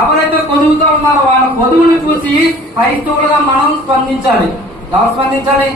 ఎవరైతే కొదువుతో ఉన్నారో వాళ్ళ కొదువుని చూసి క్రైస్తవులుగా మనం స్పందించాలి. ఎవరు స్పందించాలి?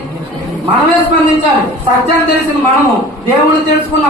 మనమే స్పందించాలి. సత్యాన్ని తెలిసిన మనము, దేవుడిని తెలుసుకున్న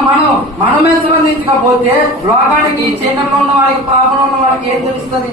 మనమే స్పందించకపోతే లోకానికి, చీకట్లో ఉన్న వాడికి, పాపంలో ఉన్న వాడికి ఏం తెలుస్తుంది?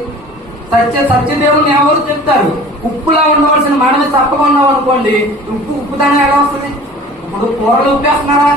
సత్య దేవుడిని ఎవరు చెప్తారు? ఉప్పులా ఉండవలసిన మనమే తప్పగా ఉన్నాం అనుకోండి, ఉప్పుదానం ఎలా వస్తుంది? ఇప్పుడు కూరలు ఉప్పేస్తున్నారా?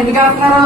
ఎందుకు వేస్తున్నారు?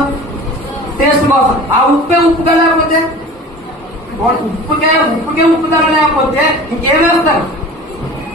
టేస్ట్ కోసం. ఆ ఉప్పుగా లేకపోతే, ఉప్పుకే ఉప్పుదానం లేకపోతే ఇంకేం వేస్తారు?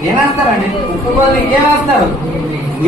ఏమేస్తారండి? ఉప్పు బదులు ఇంకేం వేస్తారు?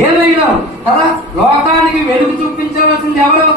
ఏం వేయడం కదా. లోకానికి వెలుగు చూపించవలసింది ఎవరు?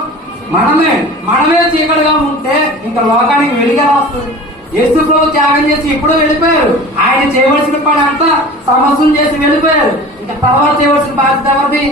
మనమే చీకటిగా ఉంటే ఇంకా లోకానికి వెలుగు ఎలా వస్తుంది? యేసు ప్రభు త్యాగం చేసి ఎప్పుడో వెళ్ళిపోయారు. ఆయన చేయవలసిన పని అంతా సమస్తం చేసి వెళ్ళిపోయారు. ఇంకా తర్వాత చేయవలసిన బాధ్యత ఎవరిది?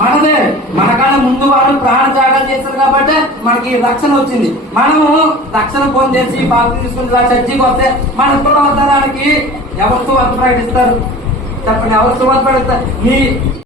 మనదే. మనకన్నా ముందు వాళ్ళు ప్రాణ త్యాగం చేశారు కాబట్టి మనకి రక్షణ వచ్చింది. మనము రక్షణ పొందేసి బాధ్యత తీసుకుని చర్చికి వస్తే మన పిల్లల తరానికి ఎవరు సువార్త ప్రకటిస్తారు? చెప్పండి, ఎవరు సువార్త ప్రకటిస్తారు?